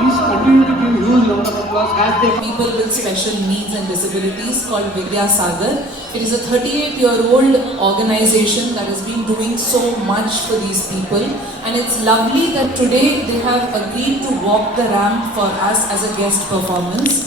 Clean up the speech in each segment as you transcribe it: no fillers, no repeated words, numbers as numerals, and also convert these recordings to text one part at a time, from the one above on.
Please continue to give huge round of applause as they People with special needs and disabilities called Vidya Sagar. It is a 38-year-old organization that has been doing so much for these people, and it's lovely that today they have agreed to walk the ramp for us as a guest performance.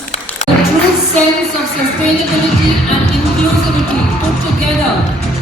The true sense of sustainability and inclusivity put together.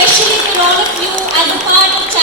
especially for all of you as a part of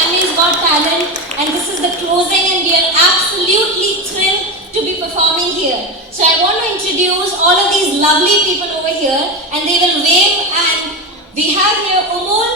lovely people over here and they will wave, and we have here Umul,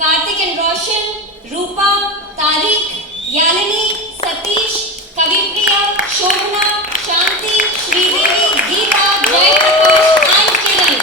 Karthik and Roshan, Rupa, Tariq, Yalini, Sathish, Kavipriya, Shobhana, Shanti, Sridevi, Geeta, Jai Prakash and Kiran.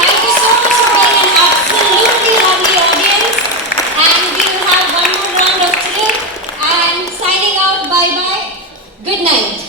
Thank you so much for being an absolutely lovely audience, and we will have one more round of thrill and signing out, bye bye, good night.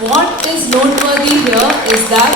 What is noteworthy here is that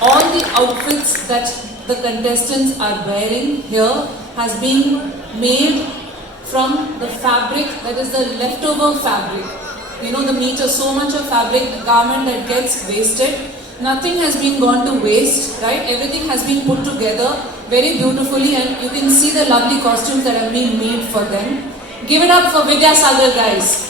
all the outfits that the contestants are wearing here has been made from the fabric, that is the leftover fabric. You know, the meter, so much of fabric, the garment that gets wasted, nothing has been gone to waste, right? Everything has been put together very beautifully, and you can see the lovely costumes that have been made for them. Give it up for Vidya Sagar, guys.